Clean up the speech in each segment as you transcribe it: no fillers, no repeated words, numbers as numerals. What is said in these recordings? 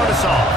start us off.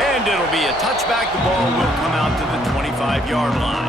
And it'll be a touchback. The ball will come out to the 25-yard line.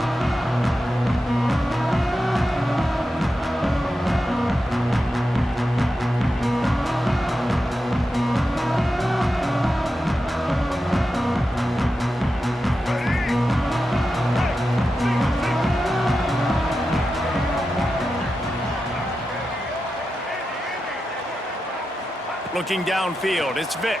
Looking downfield, it's Vick.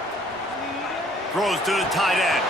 Throws to the tight end.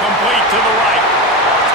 Complete to the right.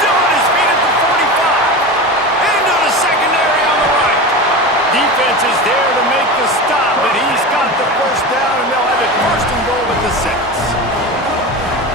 Still on his feet at the 45. Into the secondary on the right. Defense is there to make the stop, and he's got the first down, and they'll have it first and goal at the 6.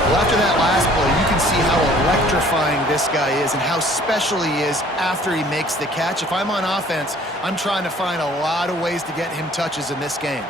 Well, after that last play, you can see how electrifying this guy is and how special he is after he makes the catch. If I'm on offense, I'm trying to find a lot of ways to get him touches in this game.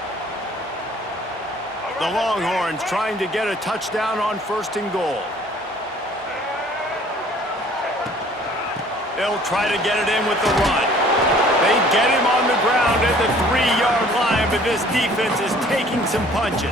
The Longhorns trying to get a touchdown on first and goal. They'll try to get it in with the run. They get him on the ground at the 3-yard line, but this defense is taking some punches.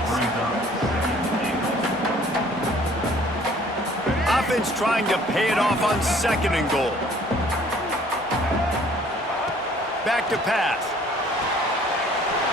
Offense trying to pay it off on second and goal. Back to pass.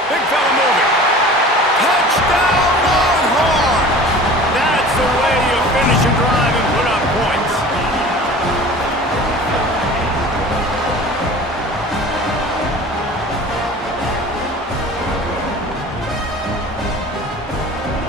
Big fella moving. Touchdown, Longhorns! That's the way you finish a drive and put up points.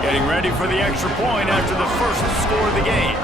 Getting ready for the extra point after the first score of the game.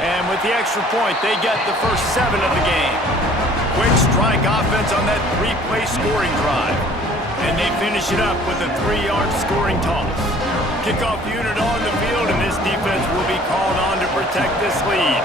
And with the extra point, they get the first 7 of the game. Quick strike offense on that 3-play scoring drive. And they finish it up with a 3-yard scoring toss. Kickoff unit on the field, and this defense will be called on to protect this lead.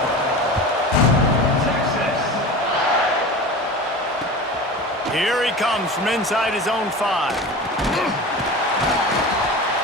Here he comes from inside his own 5.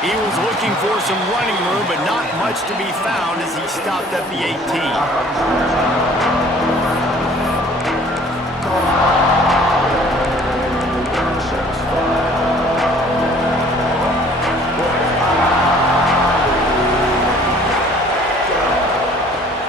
He was looking for some running room, but not much to be found as he stopped at the 18.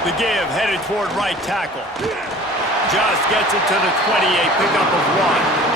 The give headed toward right tackle. Just gets it to the 28, pickup of 1.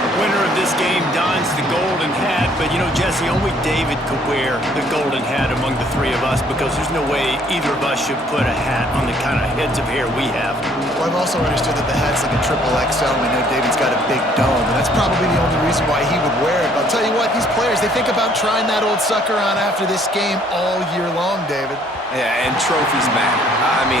Winner of this game dons the golden hat, but you know, Jesse, only David could wear the golden hat among the 3 of us because there's no way either of us should put a hat on the kind of heads of hair we have. Well, I've also understood that the hat's like a triple XL. I know David's got a big dome, and that's probably the only reason why he would wear it. But I'll tell you what, these players, they think about trying that old sucker on after this game all year long, David. Yeah, and trophies matter. I mean,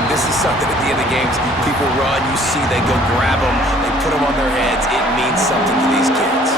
this is something at the end of games. People run, you see, they go grab them, they put them on their heads. It means something to these kids.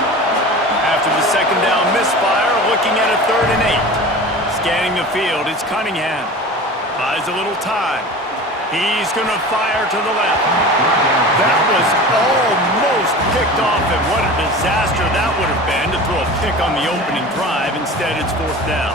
After the second down misfire, looking at a 3rd and 8. Scanning the field, it's Cunningham. Buys a little time. He's going to fire to the left. That was almost picked off, and what a disaster that would have been to throw a pick on the opening drive. Instead, it's 4th down.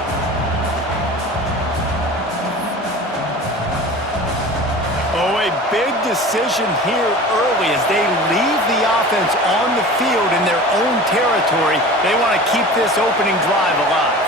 Oh, a big decision here early as they leave the offense on the field in their own territory. They want to keep this opening drive alive.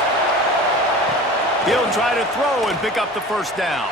He'll try to throw and pick up the first down.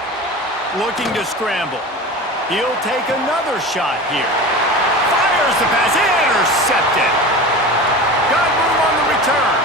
Looking to scramble. He'll take another shot here. Fires the pass. Intercepted. Got room on the return.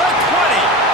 The 20.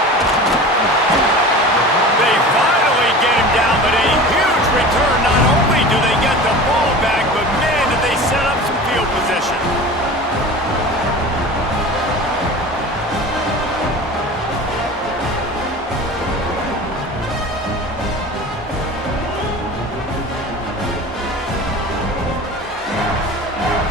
They finally get him down, but a huge return. Not only do they get the ball back, but man, did they set up some field position.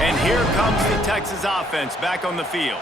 And here comes the Texas offense back on the field.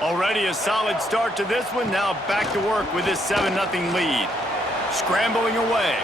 Already a solid start to this one. Now back to work with this 7-0 lead. Scrambling away.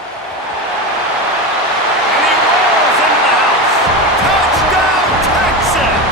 And he rolls into the house. Touchdown, Texas!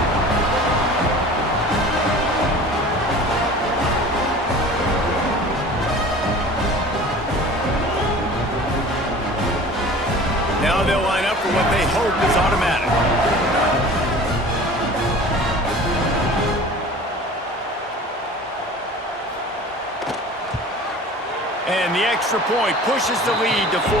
And the extra point pushes the lead to 14.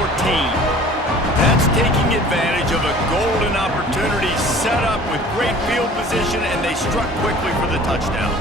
That's taking advantage of a golden opportunity set up with great field position, and they struck quickly for the touchdown.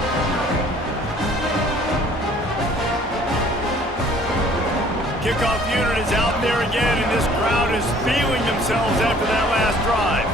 Kickoff unit is out there again, and this crowd is feeling themselves after that last drive.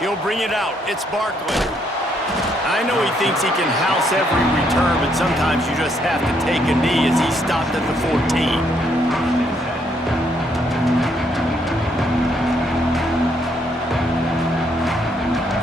He'll bring it out. It's Barkley. I know he thinks he can house every return, but sometimes you just have to take a knee as he stopped at the 14.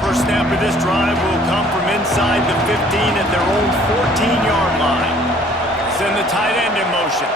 First snap of this drive will come from inside the 15 at their own 14-yard line. Send the tight end in motion.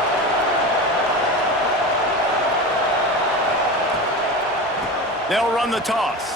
They'll run the toss.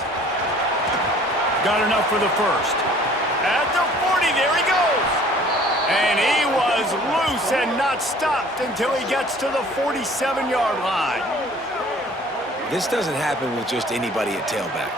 Got enough for the first. At the 40, there he goes. And he was loose and not stopped until he gets to the 47-yard line. This doesn't happen with just anybody at tailback.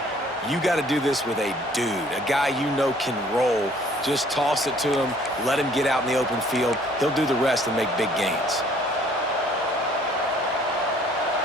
You got to do this with a dude, a guy you know can roll. Just toss it to him, let him get out in the open field. He'll do the rest and make big gains.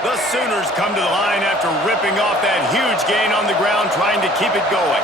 The Sooners come to the line after ripping off that huge gain on the ground, trying to keep it going.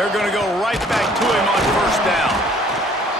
They're going to go right back to him on first down.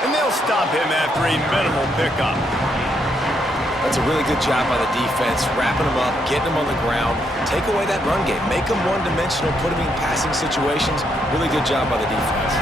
And they'll stop him after a minimal pickup. That's a really good job by the defense, wrapping him up, getting him on the ground. Take away that run game. Make him one-dimensional, put him in passing situations. Really good job by the defense.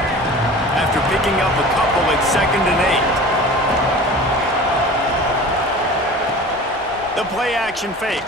After picking up a couple, it's 2nd and 8. The play-action fake.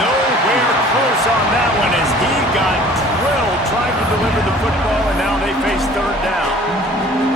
Nowhere close on that one as he got drilled trying to deliver the football, and now they face third down.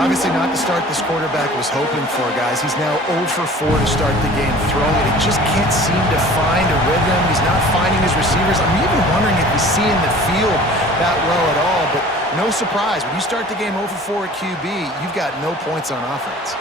Obviously not the start this quarterback was hoping for, guys. He's now 0 for 4 to start the game throwing it. He just can't seem to find a rhythm. He's not finding his receivers. I'm even wondering if he's seeing the field that well at all, but no surprise. When you start the game 0 for 4 at QB, you've got no points on offense.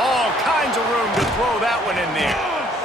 All kinds of room to throw that one in there.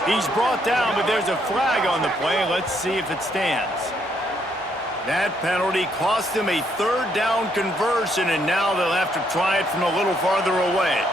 He's brought down, but there's a flag on the play. Let's see if it stands. That penalty cost him a third down conversion, and now they'll have to try it from a little farther away.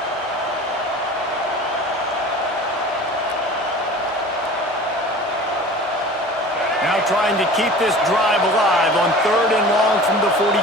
Now trying to keep this drive alive on 3rd and long from the 45.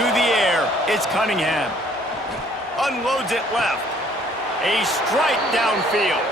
To the air, it's Cunningham. Unloads it left. A strike downfield.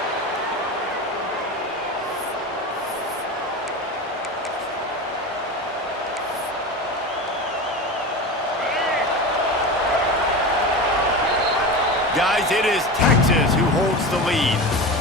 Guys, it is Texas who holds the lead.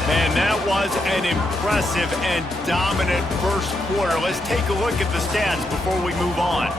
And that was an impressive and dominant first quarter. Let's take a look at the stats before we move on.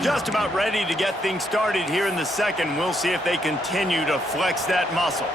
Just about ready to get things started here in the second. We'll see if they continue to flex that muscle.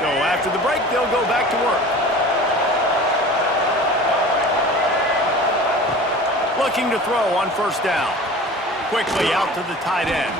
So after the break, they'll go back to work. Looking to throw on first down. Quickly out to the tight end.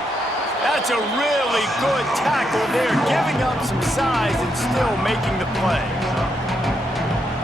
That's a really good tackle there, giving up some size and still making the play.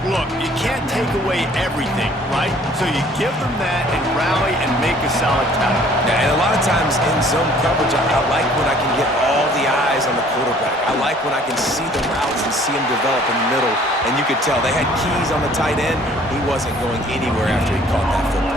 Look, you can't take away everything, right? So you give them that and rally and make a solid tackle. Yeah, and a lot of times in zone coverage, I like when I can get all the eyes on the quarterback. I like when I can see the routes and see him develop in the middle. And you could tell they had keys on the tight end. He wasn't going anywhere after he caught that football.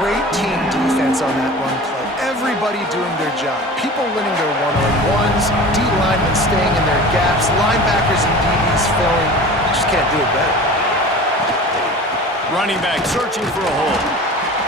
Great team defense on that run play. Everybody doing their job. People winning their one-on-ones, D-linemen staying in their gaps, linebackers and DBs filling. You just can't do it better. Running back searching for a hole.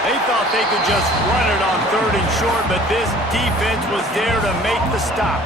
They thought they could just run it on 3rd and short, but this defense was there to make the stop.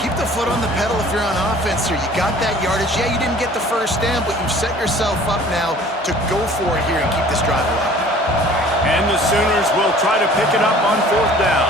Keep the foot on the pedal if you're on offense here. You got that yardage. Yeah, you didn't get the first down, but you've set yourself up now to go for it here and keep this drive alive. And the Sooners will try to pick it up on 4th down.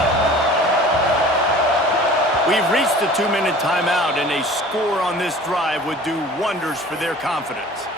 We've reached the 2-minute timeout, and a score on this drive would do wonders for their confidence.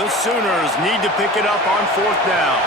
The Sooners need to pick it up on 4th down.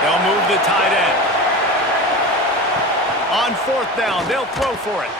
They'll move the tight end. On fourth down, they'll throw for it.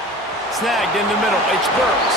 Snagged in the middle, it's Burks.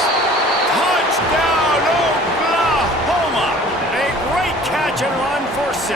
Touchdown, Oklahoma! A great catch and run for 6.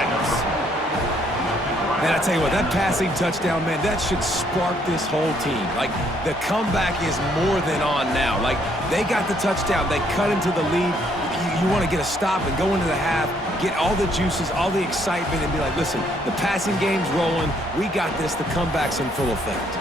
Man, I tell you what, that passing touchdown, man, that should spark this whole team. Like, the comeback is more than on now. Like, they got the touchdown. They cut into the lead. You want to get a stop and go into the half, get all the juices, all the excitement, and be like, listen, the passing game's rolling. We got this. The comeback's in full effect.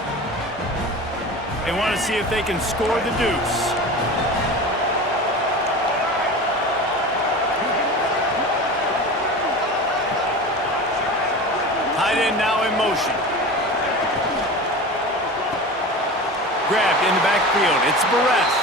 They want to see if they can score the deuce. Tight end now in motion. Grabbed in the backfield. It's Barres.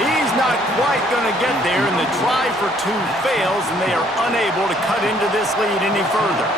He's not quite going to get there, and the try for 2 fails, and they are unable to cut into this lead any further.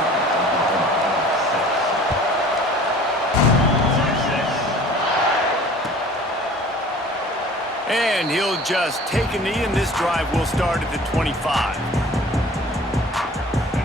And he'll just take a knee, and this drive will start at the 25.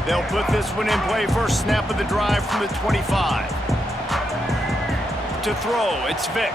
They'll put this one in play. First snap of the drive from the 25. To throw, it's Vick.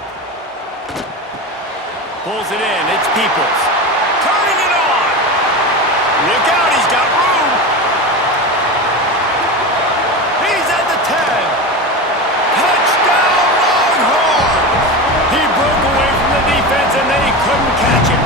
Pulls it in, it's Peoples. Turning it on! Look out, he's got room! He's at the 10. Touchdown, Longhorns! He broke away from the defense and then he couldn't catch it.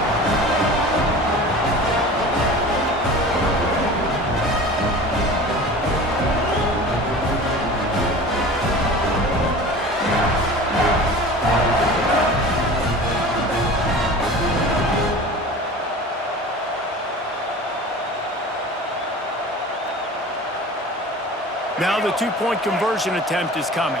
Now the 2-point conversion attempt is coming.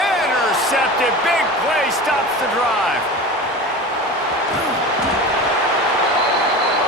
Intercepted. Big play stops the drive.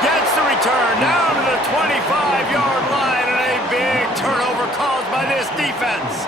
Gets the return down to the 25-yard line, and a big turnover caused by this defense.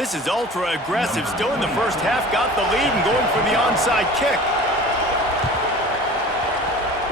This is ultra-aggressive. Still in the first half, got the lead and going for the onside kick.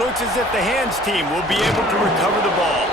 Looks as if the hands team will be able to recover the ball.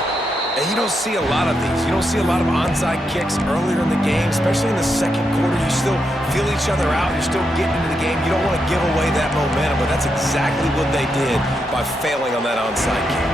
And you don't see a lot of these. You don't see a lot of onside kicks earlier in the game, especially in the second quarter. You still feel each other out. You're still getting into the game. You don't want to give away that momentum, but that's exactly what they did by failing on that onside kick.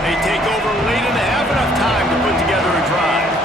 They take over late in the half, enough time to put together a drive.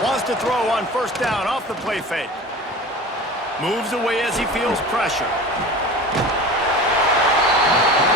Wants to throw on first down off the play fake. Moves away as he feels pressure.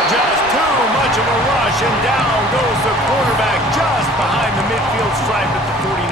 Just too much of a rush, and down goes the quarterback just behind the midfield stripe at the 49.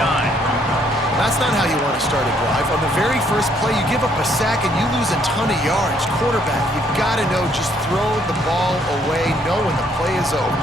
That's not how you want to start a drive. On the very first play, you give up a sack and you lose a ton of yards. Quarterback, you've got to know, just throw the ball away, know when the play is over.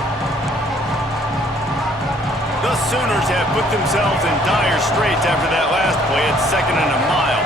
The Sooners have put themselves in dire straits after that last play. It's 2nd and a mile.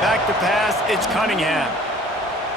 Back to pass, it's Cunningham.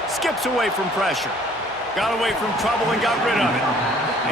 Skips away from pressure. Got away from trouble and got rid of it.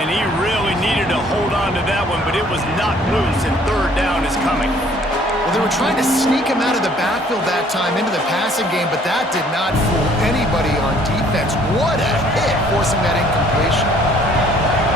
And he really needed to hold on to that one, but it was not loose, and third down is coming. Well, they were trying to sneak him out of the backfield that time into the passing game, but that did not fool anybody on defense. What a hit, forcing that incompletion.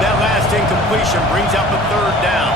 That last incompletion brings up a third down.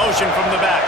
Motion from the back.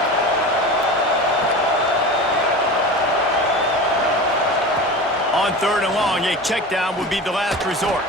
On 3rd and long, a check down would be the last resort.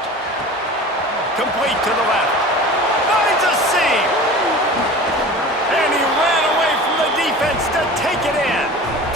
Complete to the left. Finds a seam. And he ran away from the defense to take it in.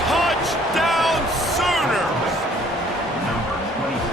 Touchdown Sooners.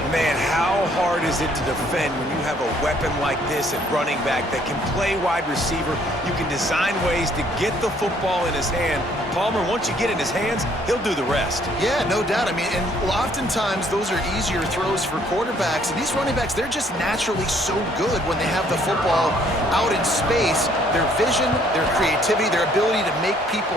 Man, how hard is it to defend when you have a weapon like this at running back that can play wide receiver? You can design ways to get the football in his hand. Palmer, once you get it in his hands, he'll do the rest. Yeah, no doubt. I mean, and oftentimes those are easier throws for quarterbacks. And these running backs, they're just naturally so good when they have the football out in space. Their vision, their creativity, their ability to make people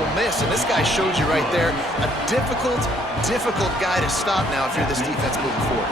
miss. And this guy showed you right there, a difficult guy to stop now if you're this defense moving forward.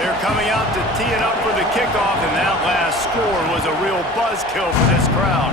They're coming out to tee it up for the kickoff, and that last score was a real buzzkill for this crowd.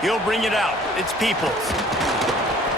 He'll bring it out. It's Peoples.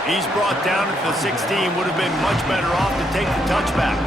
He's brought down at the 16. Would have been much better off to take the touchback.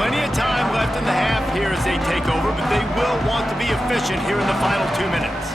Plenty of time left in the half here as they take over, but they will want to be efficient here in the final 2 minutes.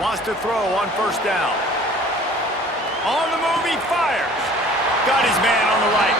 Wants to throw on first down. On the move, he fires. Got his man on the right.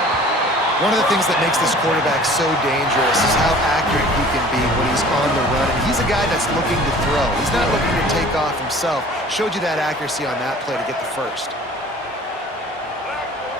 One of the things that makes this quarterback so dangerous is how accurate he can be when he's on the run. And he's a guy that's looking to throw. He's not looking to take off himself. Showed you that accuracy on that play to get the first.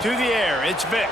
To the air, it's Vick.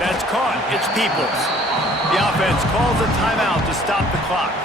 That's caught. It's Peoples. The offense calls a timeout to stop the clock.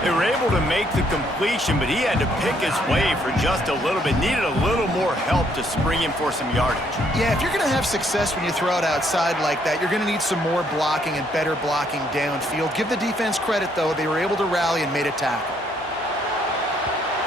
They were able to make the completion, but he had to pick his way for just a little bit. Needed a little more help to spring him for some yardage. Yeah, if you're going to have success when you throw it outside like that, you're going to need some more blocking and better blocking downfield. Give the defense credit, though. They were able to rally and made a tackle.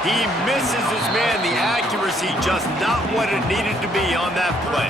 He misses his man. The accuracy just not what it needed to be on that play.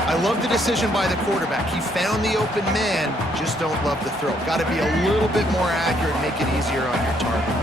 I love the decision by the quarterback. He found the open man, just don't love the throw. Got to be a little bit more accurate and make it easier on your target.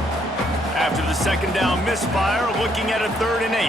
After the second down misfire, looking at a 3rd and 8.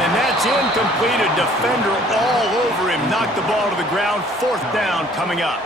And that's incomplete. A defender all over him. Knocked the ball to the ground. 4th down coming up.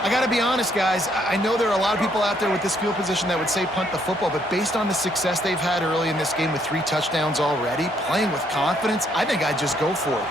I got to be honest, guys. I know there are a lot of people out there with this field position that would say punt the football, but based on the success they've had early in this game with 3 touchdowns already, playing with confidence, I think I'd just go for it.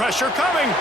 Pressure coming.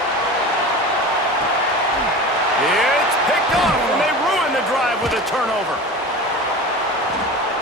It's picked off, and they ruin the drive with a turnover.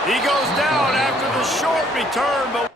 He goes down after the short return, but